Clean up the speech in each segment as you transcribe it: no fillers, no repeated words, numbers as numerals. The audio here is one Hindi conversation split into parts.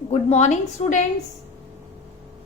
Good morning, students.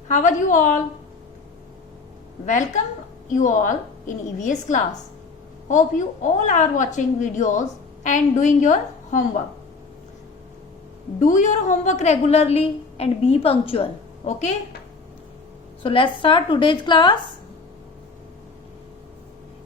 How are you all? Welcome you all in EVS class. Hope you all are watching videos and doing your homework. Do your homework regularly and be punctual. Okay? So let's start today's class.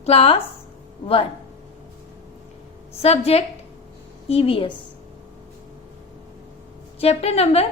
Class 1. Subject EVS. Chapter number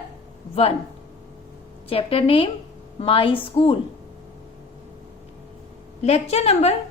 1. Chapter name My School. Lecture number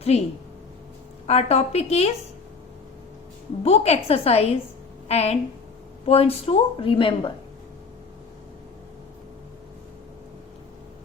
3. Our topic is book exercise and points to remember.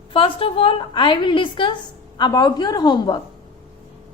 First of all, I will discuss about your homework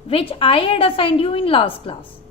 which I had assigned you in last class.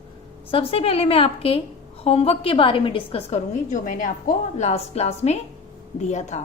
सबसे पहले मैं आपके होमवर्क के बारे में डिस्कस करूंगी जो मैंने आपको लास्ट क्लास में दिया था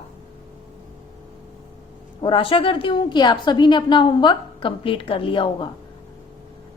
और आशा करती हूं कि आप सभी ने अपना होमवर्क कंप्लीट कर लिया होगा।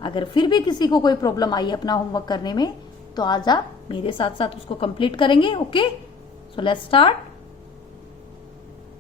अगर फिर भी किसी को कोई प्रॉब्लम आई अपना होमवर्क करने में तो आज आप मेरे साथ साथ उसको कंप्लीट करेंगे। Okay, so let's start.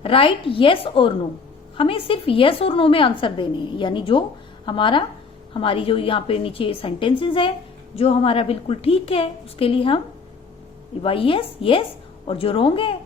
Right yes और नो। हमें सिर्फ यस और नो में आंसर देने हैं, यानी जो हमारी जो यहाँ पे नीचे सेंटेंसेस है जो हमारा बिल्कुल ठीक है उसके लिए हम वाई यस यस और जो रॉन्ग है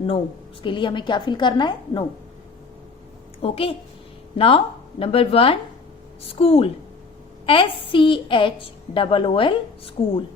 नो, उसके लिए हमें क्या फिल करना है? No. Okay, now number 1 school SCHOOL school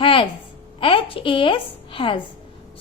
has HAS has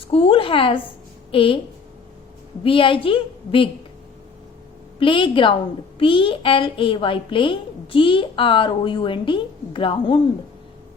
school has a BIG big playground PLAY play GROUND ground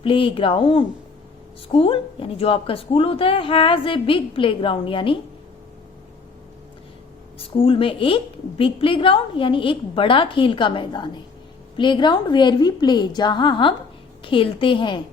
playground school यानी जो आपका स्कूल होता है हैज ए बिग प्लेग्राउंड यानी स्कूल में एक बिग प्लेग्राउंड यानी एक बड़ा खेल का मैदान है। प्लेग्राउंड वेयर वी प्ले जहां हम खेलते हैं।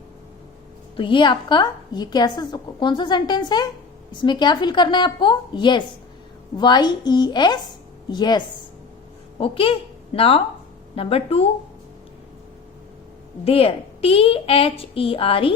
तो ये आपका ये कैसा कौन सा सेंटेंस है? इसमें क्या फिल करना है आपको? Yes YES yes. Okay, now number 2 there THERE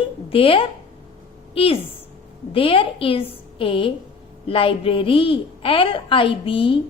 there is a library LIBRARY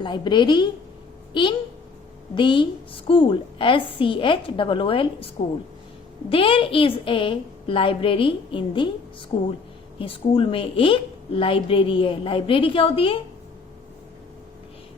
library in the school SCHOOL school there is a library in the school. School में एक लाइब्रेरी है। लाइब्रेरी क्या होती है?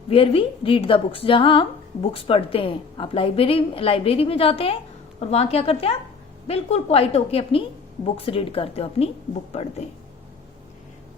Where we read the books, जहां हम बुक्स पढ़ते हैं। आप लाइब्रेरी में जाते हैं और वहां क्या करते हैं? आप बिल्कुल क्वाइट होके अपनी बुक्स रीड करते हो, अपनी बुक पढ़ते हैं।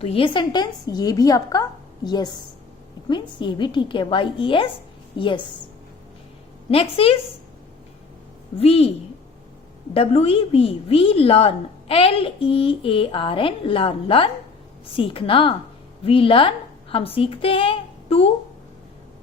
तो ये सेंटेंस ये भी आपका यस, इट मीन्स ये भी ठीक है YES yes. Next is we learn LEARN learn सीखना। वी लर्न हम सीखते हैं। To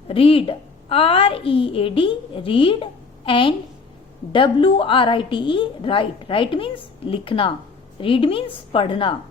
read READ read and WRITE write means लिखना, रीड मीन्स पढ़ना।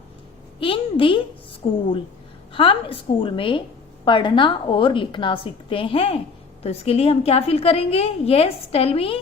इन द स्कूल हम स्कूल में पढ़ना और लिखना सीखते हैं। तो इसके लिए हम क्या फिल करेंगे? Yes tell me.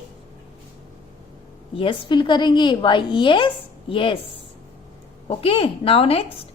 Yes fill करेंगे YES yes. Okay, now next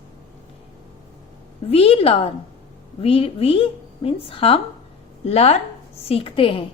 we learn we means हम लर्न सीखते हैं।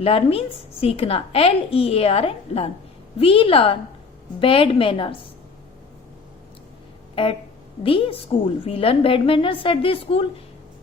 लर्न मीन्स सीखना LEARN learn. We learn bad manners at the school. We learn bad manners at the school.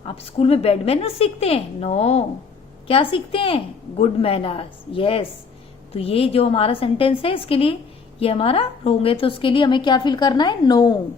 आप स्कूल में बैड मैनर्स सीखते हैं? नो, क्या सीखते हैं? Good manners yes. तो ये जो हमारा सेंटेंस है इसके लिए ये हमारा रॉन्ग है, तो उसके लिए हमें क्या फिल करना है? No.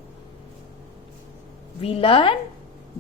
We learn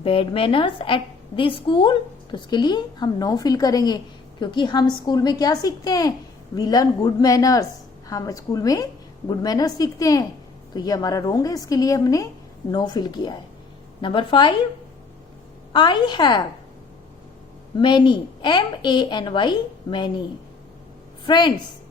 bad manners at the school, तो उसके लिए हम नो फिल करेंगे क्योंकि हम स्कूल में क्या सीखते हैं? We learn good manners. हम स्कूल में गुड मैनर्स सीखते हैं, तो ये हमारा रॉन्ग है, इसके लिए हमने नो फिल किया है। Number 5 I have many MANY many friends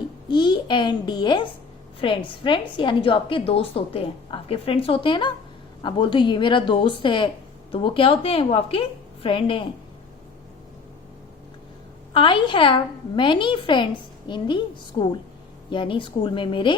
FRIENDS friends यानी जो आपके दोस्त होते हैं, आपके फ्रेंड्स होते हैं ना। आप बोलते हो ये मेरा दोस्त है, तो वो क्या होते हैं? वो आपके फ्रेंड हैं। I have many friends in the school, यानी स्कूल में मेरे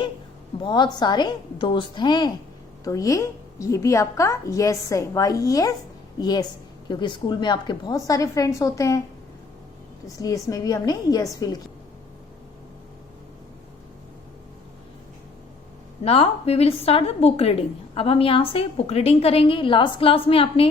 बहुत सारे दोस्त हैं। तो ये भी आपका यस है, YES, यस, क्योंकि स्कूल में आपके बहुत सारे फ्रेंड्स होते हैं, तो इसलिए इसमें भी हमने यस फिल किया। Now we will start the book reading. अब हम यहाँ से बुक रीडिंग करेंगे। लास्ट क्लास में आपने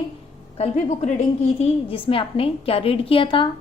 कल भी बुक रीडिंग की थी, जिसमें आपने क्या रीड किया था?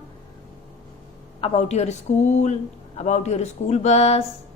About your school, about your school bus,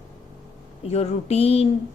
your routine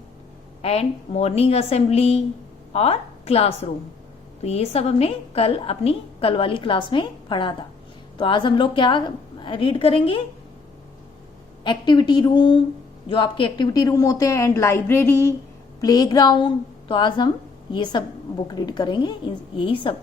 and morning assembly और क्लासरूम। तो ये सब हमने कल वाली क्लास में पढ़ा था। तो आज हम लोग क्या रीड करेंगे? एक्टिविटी रूम, जो आपके एक्टिविटी रूम होते हैं, एंड लाइब्रेरी, प्लेग्राउंड। तो आज हम ये सब बुक रीड करेंगे, यही सब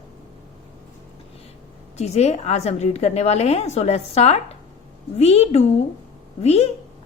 चीजें आज हम रीड करने वाले हैं। So let's start.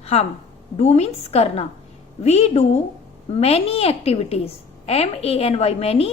हम, डू मीन्स करना। We do many activities, MANY,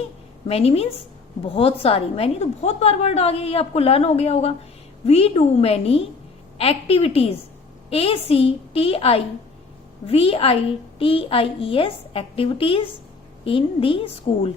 many means बहुत सारी। मैनी तो बहुत बार वर्ड आ गया, ये आपको लर्न हो गया होगा। We do many activities, ACTIVITIES, activities in the school.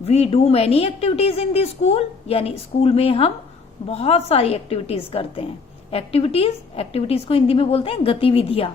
We do many activities in the school, यानी स्कूल में हम बहुत सारी एक्टिविटीज करते हैं। एक्टिविटीज को हिंदी में बोलते हैं गतिविधियां।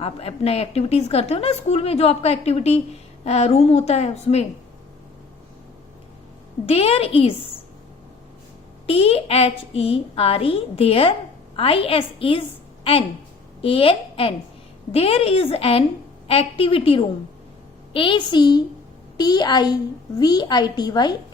आप अपने एक्टिविटीज करते हो ना स्कूल में, जो आपका एक्टिविटी रूम होता है उसमें। There is, THERE, there, IS is N, ANN, there is an activity room, ACTIVITY,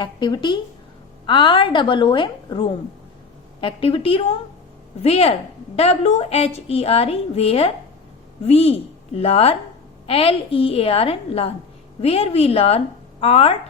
activity, ROOM, room, activity room. Where, WHERE, where, we learn, LEARN, learn, where we learn art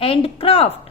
and craft,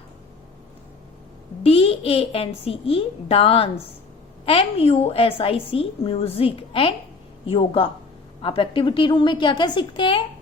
DANCE, dance, MUSIC, music and yoga। आप एक्टिविटी रूम में क्या क्या सीखते हैं?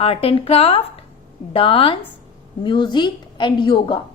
Art and craft, dance, music and yoga.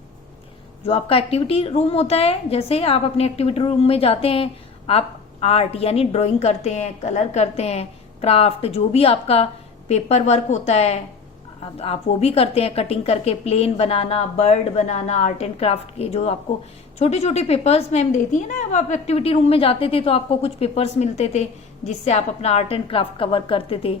जो आपका एक्टिविटी रूम होता है, जैसे आप अपने एक्टिविटी रूम में जाते हैं, आप आर्ट यानी ड्राइंग करते हैं, कलर करते हैं, क्राफ्ट जो भी आपका पेपर वर्क होता है आप वो भी करते हैं, कटिंग करके प्लेन बनाना, बर्ड बनाना। आर्ट एंड क्राफ्ट के जो आपको छोटे छोटे पेपर्स मैम देती है ना, अब आप एक्टिविटी रूम में जाते थे तो आपको कुछ पेपर्स मिलते थे जिससे आप अपना आर्ट एंड क्राफ्ट का वर्क करते थे।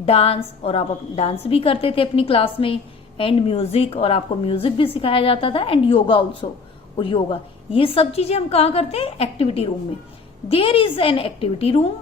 डांस, और आप डांस भी करते थे अपनी क्लास में। एंड म्यूजिक, और आपको म्यूजिक भी सिखाया जाता था। एंड योगा ऑल्सो, और योगा। ये सब चीजें हम कहाँ करते हैं? एक्टिविटी रूम में। There is an activity room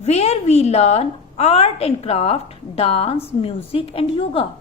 where we learn art and craft, dance, music and yoga.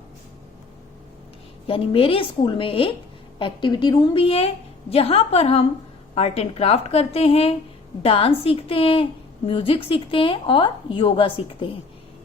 यानी मेरे स्कूल में एक एक्टिविटी रूम भी है जहां पर हम आर्ट एंड क्राफ्ट करते हैं, डांस सीखते हैं, म्यूजिक सीखते हैं और योगा सीखते हैं।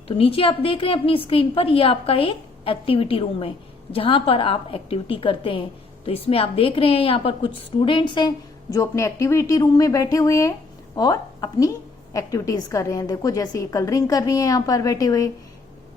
तो नीचे आप देख रहे हैं अपनी स्क्रीन पर, ये आपका एक एक्टिविटी रूम है जहां पर आप एक्टिविटी करते हैं। तो इसमें आप देख रहे हैं यहाँ पर कुछ स्टूडेंट्स हैं जो अपने एक्टिविटी रूम में बैठे हुए हैं और अपनी एक्टिविटीज कर रहे हैं। देखो जैसे ये कलरिंग कर रही हैं यहाँ पर बैठे हुए,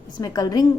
इसमें कलरिंग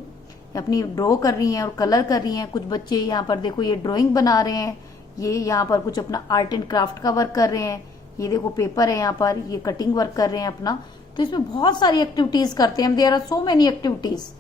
अपनी ड्रॉ कर रही हैं और कलर कर रही हैं। कुछ बच्चे यहाँ पर देखो ये ड्राइंग बना रहे हैं, ये यहाँ पर कुछ अपना आर्ट एंड क्राफ्ट का वर्क कर रहे हैं। ये देखो पेपर है यहाँ पर, ये कटिंग वर्क कर रहे हैं अपना। तो इसमें बहुत सारी एक्टिविटीज करते हैं। There are so many activities,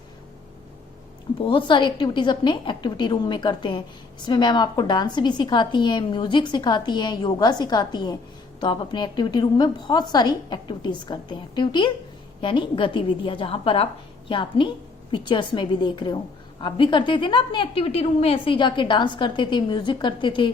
बहुत सारी एक्टिविटीज अपने एक्टिविटी रूम में करते हैं। इसमें मैम आपको डांस भी सिखाती हैं, म्यूजिक सिखाती हैं, योगा सिखाती हैं। तो आप अपने एक्टिविटी रूम में बहुत सारी एक्टिविटीज करते हैं। एक्टिविटीज यानी गतिविधियां, जहां पर आप यहाँ अपनी पिक्चर्स में भी देख रहे हो। आप भी करते थे ना अपने एक्टिविटी रूम में, ऐसे ही जाके डांस करते थे, म्यूजिक करते थे,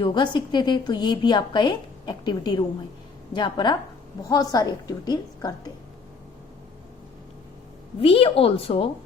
योगा सीखते थे। तो ये भी आपका एक एक्टिविटी रूम है जहां पर आप बहुत सारी एक्टिविटीज करते हैं। We also,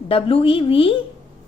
WEV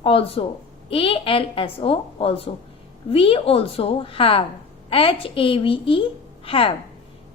also, ALSO also, we also have, HAVE have,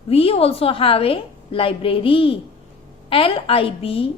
we also have a library, LIBRARY,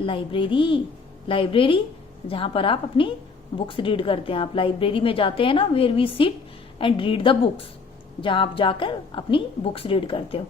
library. Library जहां पर आप अपनी बुक्स रीड करते हैं। आप लाइब्रेरी में जाते हैं ना, where we sit and read the books, जहां आप जाकर अपनी बुक्स रीड करते हो।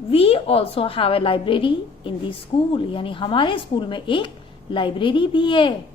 We also have a library in the school, यानी हमारे स्कूल में एक लाइब्रेरी भी है।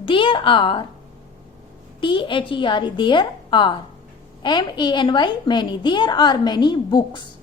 There are, THERE, there are, MANY, many, there are many books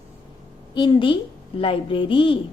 in the library,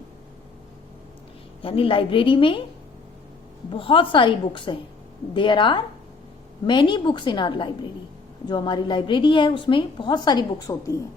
यानी लाइब्रेरी में बहुत सारी बुक्स हैं। There are many books in our library, जो हमारी लाइब्रेरी है उसमें बहुत सारी बुक्स होती हैं।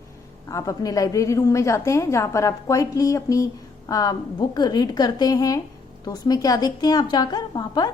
आप अपने लाइब्रेरी रूम में जाते हैं जहां पर आप क्वाइटली अपनी बुक रीड करते हैं, तो उसमें क्या देखते हैं आप जाकर, वहां पर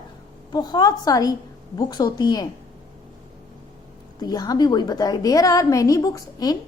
बहुत सारी बुक्स होती हैं। तो यहां भी वही बताया, there are many books in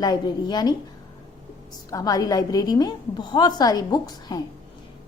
library, यानी हमारी लाइब्रेरी में बहुत सारी बुक्स हैं।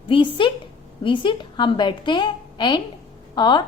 वी सिट हम बैठते हैं, एंड और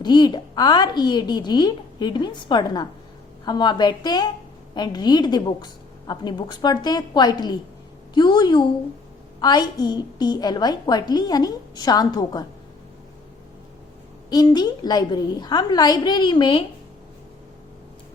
रीड READ रीड मीन्स पढ़ना, हम वहां बैठते हैं, एंड रीड द बुक्स अपनी बुक्स पढ़ते हैं, क्वाइटली QUIETLY क्वाइटली यानी शांत होकर। इन दी लाइब्रेरी हम लाइब्रेरी में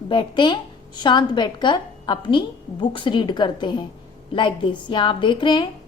बैठते हैं, शांत बैठकर अपनी बुक्स रीड करते हैं। लाइक दिस, यहाँ आप देख रहे हैं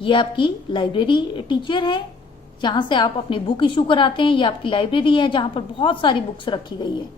ये आपकी लाइब्रेरी टीचर है, जहां से आप अपनी बुक इशू कराते हैं। ये आपकी लाइब्रेरी है जहां पर बहुत सारी बुक्स रखी गई है,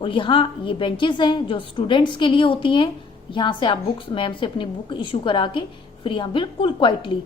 और यहाँ ये बेंचेस हैं जो स्टूडेंट्स के लिए होती हैं। यहाँ से आप बुक्स मैम से अपनी बुक इशू करा के फिर यहाँ बिल्कुल क्वाइटली,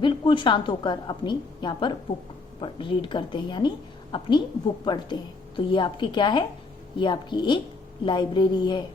बिल्कुल शांत होकर अपनी यहाँ पर बुक रीड करते हैं, यानी अपनी बुक पढ़ते हैं। तो ये आपकी क्या है, ये आपकी एक लाइब्रेरी है।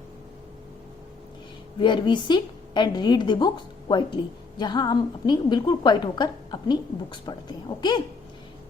Where we sit and read the books quietly, जहां हम अपनी बिल्कुल क्वाइट होकर अपनी बुक्स पढ़ते हैं। ओके,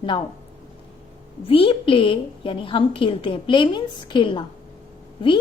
नाउ वी प्ले, यानी हम खेलते हैं। प्ले मीन्स खेलना। We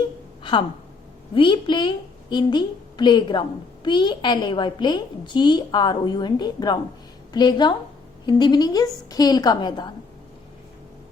play in the play ground, PLAY play GROUND ground. Play ground Hindi meaning is खेल का मैदान।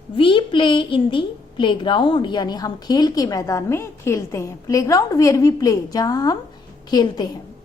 We play in the play ground, यानी हम खेल के मैदान में खेलते हैं। Play ground where we play, जहां हम खेलते हैं।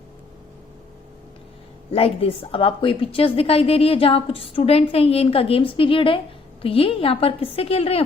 लाइक दिस, अब आपको ये पिक्चर्स दिखाई दे रही है जहां कुछ स्टूडेंट्स हैं, ये इनका गेम्स पीरियड है। तो ये यहाँ पर किससे खेल रहे हैं,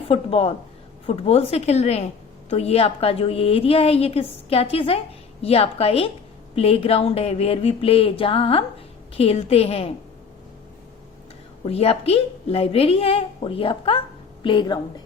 फुटबॉल से खेल रहे हैं। तो ये आपका जो ये एरिया है, ये क्या चीज है, ये आपका एक प्ले ग्राउंड है। वेयर वी प्ले, जहां हम खेलते हैं। और ये आपकी लाइब्रेरी है, और ये आपका प्ले ग्राउंड है।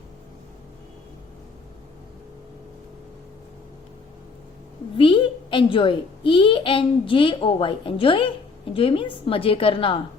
We enjoy, ENJOY enjoy means मजे करना।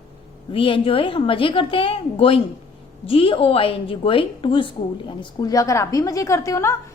वी एंजॉय हम मजे करते हैं। Going GOING going to school, यानी स्कूल जाकर आप भी मजे करते हो ना।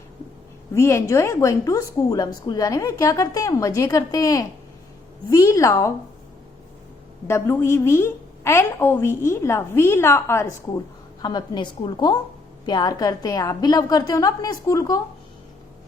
We enjoy going to school, हम स्कूल जाने में क्या करते हैं, मजे करते हैं। We love WEVLOVE love, we love our school, हम अपने स्कूल को प्यार करते हैं। आप भी लव करते हो ना अपने स्कूल को,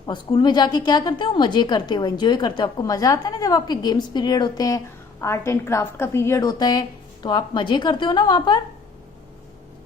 और स्कूल में जाके क्या करते हो, मजे करते हो, एंजॉय करते हो। आपको मजा आता है ना जब आपके गेम्स पीरियड होते हैं, आर्ट एंड क्राफ्ट का पीरियड होता है, तो आप मजे करते हो ना वहां पर।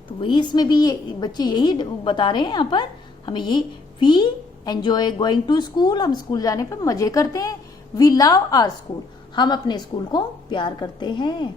तो वही इसमें भी ये बच्चे यही बता रहे हैं यहाँ पर हमें, ये we enjoy going to school, हम स्कूल जाने पर मजे करते हैं। वी लव आवर स्कूल, हम अपने स्कूल को प्यार करते हैं।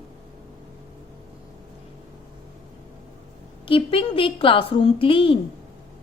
Keeping the classroom clean,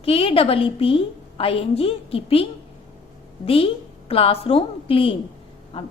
KEEPING keeping the classroom clean. अब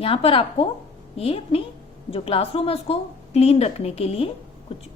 यहां पर आपको ये अपनी जो क्लासरूम है उसको क्लीन रखने के लिए कुछ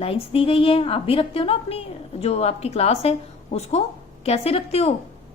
लाइंस दी गई है। आप भी रखते हो ना अपनी जो आपकी क्लास है उसको कैसे रखते हो,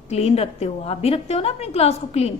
क्लीन रखते हो। आप भी रखते हो ना अपनी क्लास को क्लीन।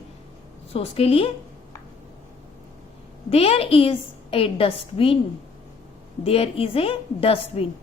सो उसके लिए there is a dustbin, there is a dustbin,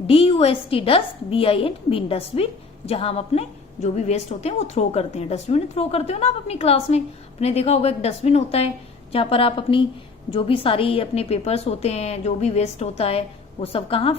DUST dust, BIN bin dustbin, जहां हम अपने जो भी वेस्ट होते हैं वो थ्रो करते हैं। डस्टबिन थ्रो करते हो ना आप अपनी क्लास में, आपने देखा होगा एक डस्टबिन होता है जहां पर आप अपनी जो भी सारी अपने पेपर्स होते हैं, जो भी वेस्ट होता है वो सब कहाँ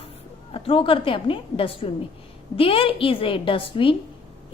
थ्रो करते हैं, अपने डस्टबिन में। There is a dustbin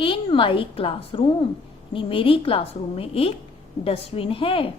in my classroom, यानी मेरी क्लासरूम में एक डस्टबिन है।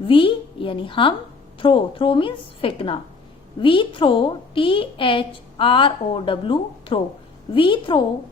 वी यानी हम, थ्रो मीन्स फेंकना। We throw THROW throw, we throw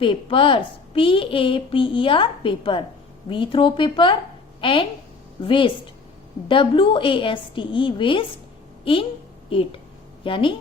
papers, PAPER paper, we throw paper and waste, WASTE waste in it, यानी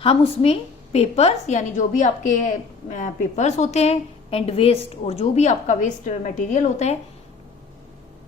हम उसमें पेपर्स यानी जो भी आपके पेपर्स होते हैं एंड वेस्ट, और जो भी आपका वेस्ट मटेरियल होता है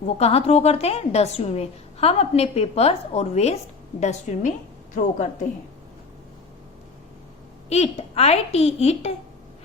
वो कहाँ थ्रो करते हैं, डस्टबिन में। हम अपने पेपर्स और वेस्ट डस्टबिन में थ्रो करते हैं। It IT it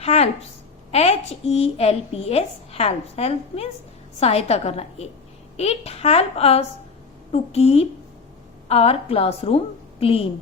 helps, HELPS helps, help means सहायता करना। It help us to keep our classroom clean.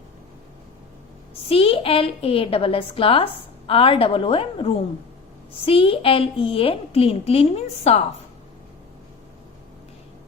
CLASS class, ROOM room, CLEN clean, clean means साफ।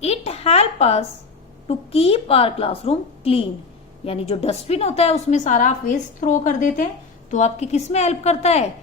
It help us to keep our classroom clean, यानी जो डस्टबिन होता है उसमें सारा आप वेस्ट थ्रो कर देते हैं, तो आपकी किस में हेल्प करता है?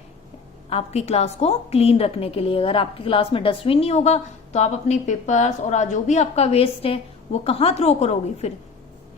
आपकी क्लास को क्लीन रखने के लिए। अगर आपकी क्लास में डस्टबिन नहीं होगा तो आप अपने पेपर्स और जो भी आपका वेस्ट है वो कहाँ थ्रो करोगे फिर,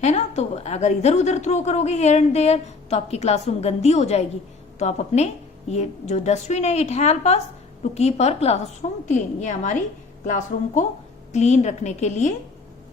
है ना? तो अगर इधर उधर थ्रो करोगे हेयर एंड देयर तो आपकी क्लासरूम गंदी हो जाएगी। तो आप अपने ये जो डस्टबिन है, it help us to keep our classroom clean, ये हमारी क्लासरूम को क्लीन रखने के लिए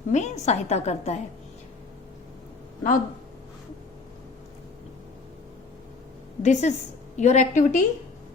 में सहायता करता है। Now this is your activity.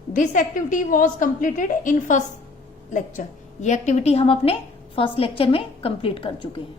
This activity was completed in first lecture. ये एक्टिविटी हम अपने फर्स्ट लेक्चर में कंप्लीट कर चुके हैं।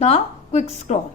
Now quick scroll.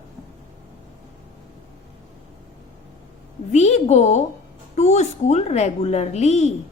We go to school regularly,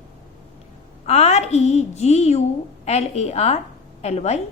REGULARLY,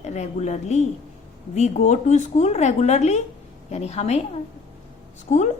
regularly. We go to school regularly, यानी हमें स्कूल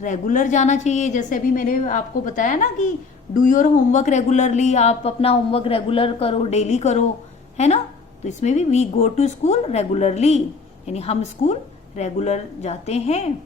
रेगुलर जाना चाहिए। जैसे अभी मैंने आपको बताया ना कि डू योर होमवर्क रेगुलरली, आप अपना होमवर्क रेगुलर करो, डेली करो, है ना? तो इसमें भी we go to school regularly, यानी हम स्कूल रेगुलर जाते हैं।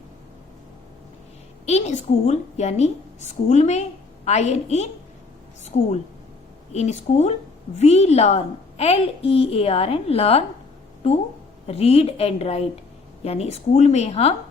इन स्कूल यानी स्कूल में, IN in school. In school we learn, LEARN learn to read and write, यानी स्कूल में हम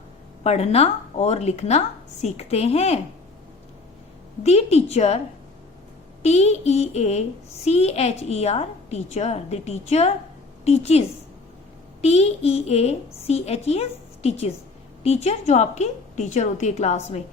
पढ़ना और लिखना सीखते हैं। The teacher, TEACHER teacher, the teacher teaches, TEACHES teaches, teacher जो आपकी टीचर होती है क्लास में,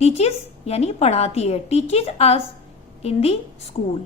टीचेस यानी पढ़ाती है, teaches us in the school,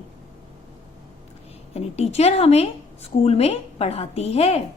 यानी टीचर हमें स्कूल में पढ़ाती है।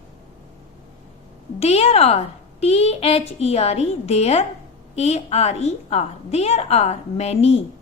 There are, THERE, there, ARER, there are many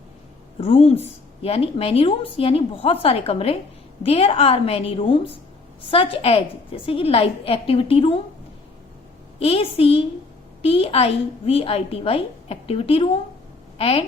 rooms, यानी मैनी रूम्स यानी बहुत सारे कमरे। There are many rooms such as, जैसे कि live activity room, ACTIVITY activity room, and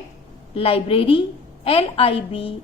library, LIBRARY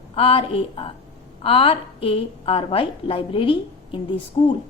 library in the school.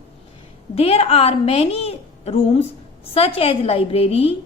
There are many rooms such as library,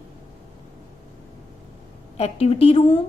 activity room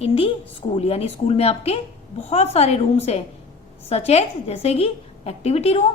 in the school, यानी स्कूल में आपके बहुत सारे रूम्स हैं, सच एज जैसे कि activity room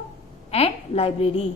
and library.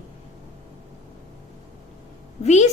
We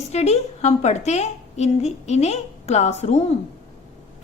study हम पढ़ते हैं in a classroom.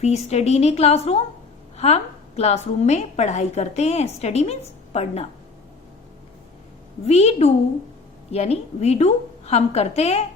We study in a classroom, हम क्लासरूम में पढ़ाई करते हैं। स्टडी मीन्स पढ़ना। वी डू यानी वी डू हम करते हैं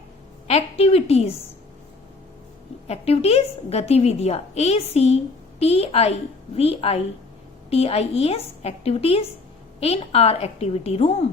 एक्टिविटीज, एक्टिविटीज गतिविधियां, ACTIVITIES activities in our activity room,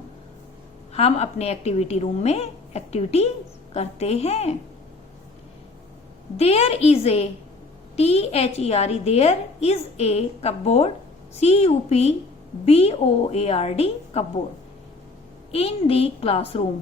हम अपने एक्टिविटी रूम में एक्टिविटी करते हैं। There is a, THERE, there is a cupboard, CUPBOARD cupboard, in the classroom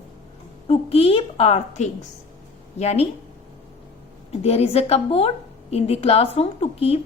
to keep our things, यानी there is a cupboard in the classroom to keep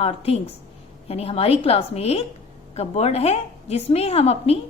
our things, यानी हमारी क्लास में एक कपबोर्ड है जिसमें हम अपनी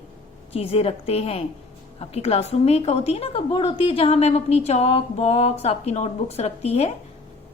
चीजें रखते हैं। आपकी क्लासरूम में एक होती है ना कपबोर्ड होती है जहां मैम अपनी चौक बॉक्स आपकी नोटबुक्स रखती है,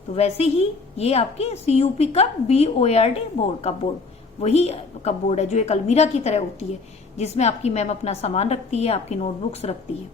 तो वैसे ही ये आपकी CUP का BOARD बोर्ड कपबोर्ड, वही कपबोर्ड है जो एक अलमीरा की तरह होती है जिसमें आपकी मैम अपना सामान रखती है, आपकी नोटबुक्स रखती है।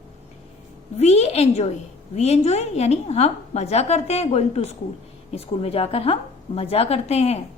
वी एंजॉय यानी हम मजा करते हैं। गोइंग टू स्कूल, स्कूल में जाकर हम मजा करते हैं।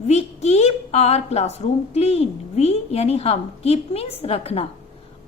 We keep our classroom clean, we यानी हम, कीप मीन्स रखना,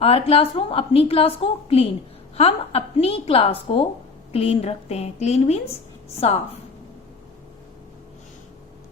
आवर क्लासरूम अपनी क्लास को, क्लीन हम अपनी क्लास को क्लीन रखते हैं। क्लीन मीन्स साफ।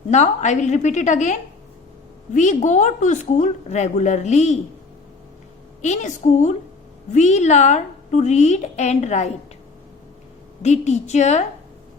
Now I will repeat it again. We go to school regularly. In school we learn to read and write. The teacher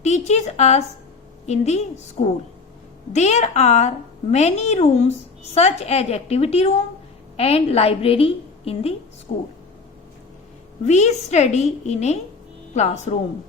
teaches us in the school. There are many rooms such as activity room and library in the school. We study in a classroom.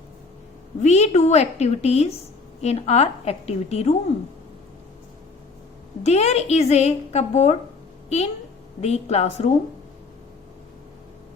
We do activities in our activity room. There is a cupboard in the classroom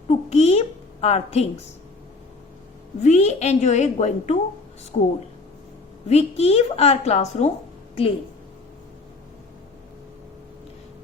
to keep our things. We enjoy going to school. We keep our classroom clean.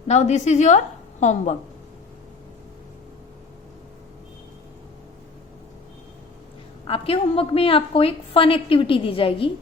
Now this is your homework. आपके होमवर्क में आपको एक फन एक्टिविटी दी जाएगी.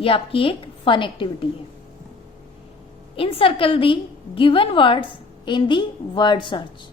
ये आपकी एक फन एक्टिविटी है. Encircle the given words in the word search.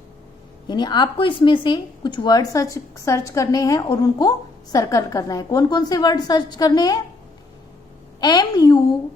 यानी आपको इसमें से कुछ वर्ड सर्च करने हैं और उनको सर्कल करना है. कौन कौन से वर्ड सर्च करने हैं? MUSIC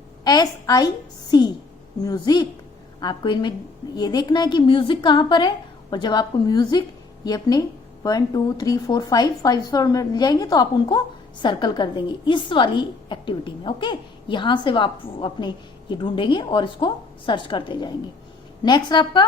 music. आपको इनमें ये देखना है कि म्यूजिक कहां पर है, और जब आपको म्यूजिक ये अपने 1 2 3 4 5 स्वर में मिल जाएंगे तो आप उनको सर्कल कर देंगे इस वाली एक्टिविटी में. ओके, यहां से आप अपने ये ढूंढेंगे और इसको सर्च करते जाएंगे. नेक्स्ट आपका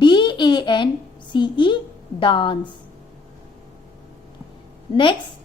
DANCE dance. Next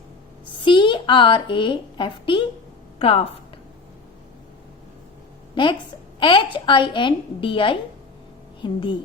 CRAFT craft. Next HINDI Hindi.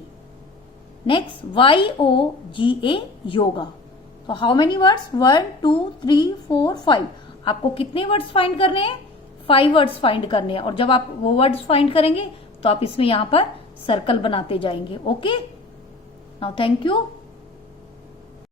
Next YOGA yoga. तो हाउ मेनी वर्ड्स? 1 2 3 4 5. आपको कितने वर्ड्स फाइंड करने हैं? 5 वर्ड्स फाइंड करने हैं. और जब आप वो वर्ड्स फाइंड करेंगे तो आप इसमें यहां पर सर्कल बनाते जाएंगे. Okay, now thank you.